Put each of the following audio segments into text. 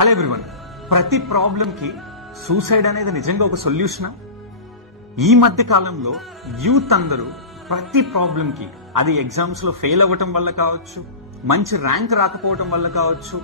Hello everyone, ప్రతి problem కి suicide అనేది నిజంగా ఒక సొల్యూషనా? ఈ మధ్య కాలంలో యూత్ అందరూ ప్రతి ప్రాబ్లం కి, అది ఎగ్జామ్స్ లో ఫెయిల్ అవ్వటం వల్ల కావచ్చు, మంచి ర్యాంక్ రాకపోవటం వల్ల కావచ్చు,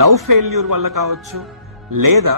లవ్ ఫెయిల్యూర్ వల్ల కావచ్చు, లేదా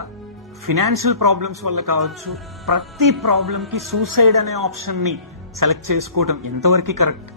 ఫినాన్షియల్ ప్రాబ్లమ్స్ వల్ల కావచ్చు, ప్రతి ప్రాబ్లం కి సూసైడ్ అనే ఆప్షన్ ని సెలెక్ట్ చేసుకోవటం ఎంతవరకు కరెక్ట్?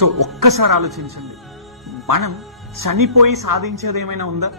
సో ఒక్కసారి ఆలోచించండి. మనం చనిపోయి సాధించేది ఏమైనా ఉందా?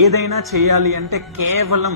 ఏదైనా చేయాలి అంటే కేవలం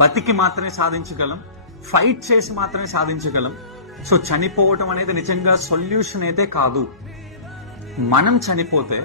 బతికి మాత్రమే సాధించగలం, ఫైట్ చేసి మాత్రమే సాధించగలం. సో చనిపోవటం అనేది నిజంగా సొల్యూషన్ అయితే కాదు. మనం చనిపోతే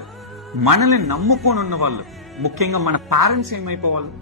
మనల్ని నమ్ముకొని ఉన్న వాళ్ళు, ముఖ్యంగా మన పేరెంట్స్ ఏమైపోవాలి,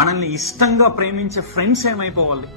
మనల్ని ఇష్టంగా ప్రేమించే ఫ్రెండ్స్ ఏమైపోవాలి?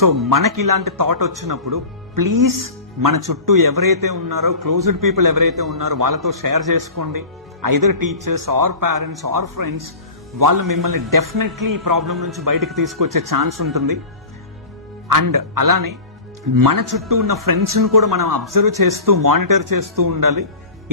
సో మనకి ఇలాంటి థాట్ వచ్చినప్పుడు ప్లీజ్ మన చుట్టూ ఎవరైతే ఉన్నారో, క్లోజ్డ్ పీపుల్ ఎవరైతే ఉన్నారో వాళ్ళతో షేర్ చేసుకోండి. Either teachers or parents or friends, వాళ్ళు మిమ్మల్ని డెఫినెట్లీ ఈ ప్రాబ్లం నుంచి బయటకు తీసుకొచ్చే ఛాన్స్ ఉంటుంది. అండ్ అలానే మన చుట్టూ ఉన్న ఫ్రెండ్స్ ని కూడా మనం అబ్జర్వ్ చేస్తూ, మానిటర్ చేస్తూ ఉండాలి.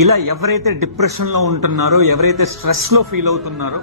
ఇలా ఎవరైతే డిప్రెషన్ లో ఉంటున్నారో, ఎవరైతే స్ట్రెస్ లో ఫీల్ అవుతున్నారో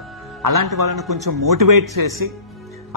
అలాంటి వాళ్ళని కొంచెం మోటివేట్ చేసి,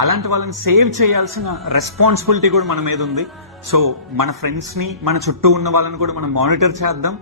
అలాంటి వాళ్ళని సేవ్ చేయాల్సిన రెస్పాన్సిబిలిటీ కూడా మన మీద ఉంది. సో మన ఫ్రెండ్స్ ని, మన చుట్టూ ఉన్న వాళ్ళని కూడా మనం మానిటర్ చేద్దాం,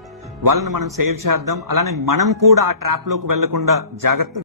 వాళ్ళని మనం సేవ్ చేద్దాం. అలానే మనం కూడా ఆ ట్రాప్ లోకి వెళ్లకుండా జాగ్రత్త